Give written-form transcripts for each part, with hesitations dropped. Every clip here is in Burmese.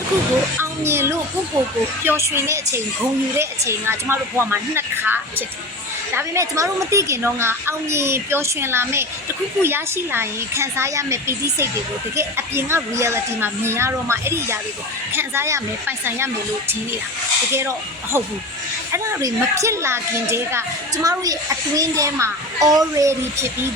တခုကိုအောင်မြင်လို့ကိုပျော်ရွှင်တဲ့အချိန်ဂုဏ်ယူတဲ့အချိန်ကကျမတို့ဘဝမှာနှစ်ခါဖြစ်တယ်။ဒါပေမဲ့ကျမတို့မသိခင်တော့ကအောင်မြင်ပျော်ရွှင်လာမဲ့တခုခုရရှိလာရင်ခံစားရမယ့်ပီတိစိတ်တွေကိုတကယ်အပြင်က reality မှာမြင်ရတော့မှအဲ့ဒီຢာတွေကိုခံစားရမယ်ပိုင်ဆိုင်ရမယ်လို့ထင်နေတာတကယ်တော့မဟုတ်ဘူး။အဲ့ဒါတွေမဖြစ်လာခင်တည်းကကျမတို့ရဲ့အတွင်းထဲမှာ already ဖြစ်ပြီး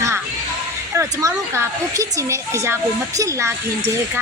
သား။အဲ့တော့ကျမတို့ကကိုဖြစ်ချင်တဲ့အရာကိုမဖြစ်လာခင်တည်းက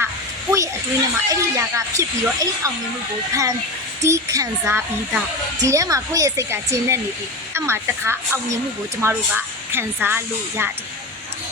ကိုယ့်ရဲ့အတွင်းထဲမှာအဲ့ဒီຢာကဖြစ်ပြီးတော့အဲ့ဒီအောင်မြင်မှုကိုဖန်တီးခံစားပြီးသားဒီထဲမှာကိုယ့်ရဲ့စိတ်ကကျဉ်နဲ့နေပြီအမှတခါအောင်မြင်မှုကိုကျမတို့ကခံစားလို့ရတယ်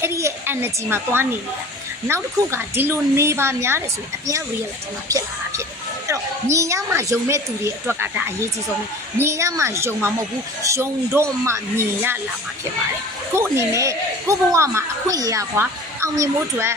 အဲ့ဒီရဲ့ energy မှာသွားနေနေတာနောက်တစ်ခုကဒီလိုနေပါများတယ်ဆိုရင်အပြင် reality မှာဖြစ်လာတာဖြစ်တယ်အဲ့တော့မြင်ရမှယုံမဲ့သူတွေအတွက်ကဒါအရေးကြီးဆုံးပဲမြင်ရမှယုံမှာမဟုတ်ဘူးယုံတော့မှမြင်ရလာမှာဖြစ်ပါတယ်ကို့အနေနဲ့ကို့ဘဝမှာအခွင့်အရေးကွာအောင်မြင်ဖို့အတွက်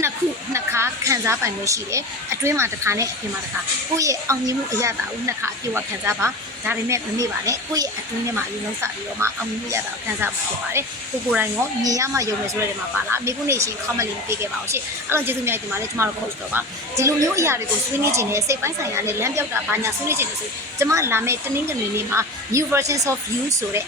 နှစ်ခါခံစားပိုင်လို့ရှိတယ်အတွင်းမှာတစ်ခါနဲ့အပြင်မှာတစ်ခါကိုယ့်ရဲ့အောင်မြင်မှုအရသာကိုနှစ်ခါအပြည့်အဝခံစားပါဒါပေမဲ့မမေ့ပါနဲ့ကိုယ့်ရဲ့အတွင်းထဲမှာအရင်လုံးစပြီးတော့မှအောင်မြင်မှုအရသာကိုခံစားဖို့ဖြစ်ပါတယ်ကိုယ်တိုင်ရောမြင်ရမှယုံမယ်ဆိုတဲ့နေရာမှာပါလားမိခုနေရှင် comment လေးပေးခဲ့ပါအောင်ရှင်အဲ့တော့ကျေးဇူးများတင်ပါတယ်ကျမတို့ coach တော့ပါဒီလိုမျိုးအရာတွေကိုဆွေးနွေးခြင်းနဲ့စိတ်ပိုင်းဆိုင်ရာနဲ့လမ်းပြောက်တာဘာညာဆွေးနွေးခြင်းလို့ဆိုကျမလာမယ့်တနင်္ဂနွေနေ့မှာ new versions of you ဆိုတဲ့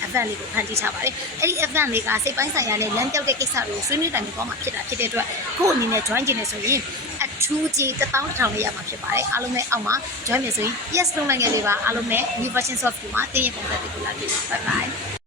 event လေးကိုဖန်တီးထားပါတယ်အဲ့ဒီ event လေးကစိတ်ပိုင်းဆိုင်ရာနဲ့လမ်းပြောက်တဲ့ကိစ္စတွေကိုဆွေးနွေးတိုင်ပေါ်မှာဖြစ်တာဖြစ်တဲ့အတွက်ကိုယ့်အနေနဲ့ join ခြင်းနဲ့ဆိုရင်အထူးကြီး1000လေးရမှာဖြစ်ပါတယ်အားလုံးပဲအောက်မှာ join မယ်ဆိုရင် yes လုပ်နိုင်ခဲ့လေးပါအားလုံးပဲ new versions of you မှာတင်းရဲ့ပုံစံတွေကိုလာကြည့် bye bye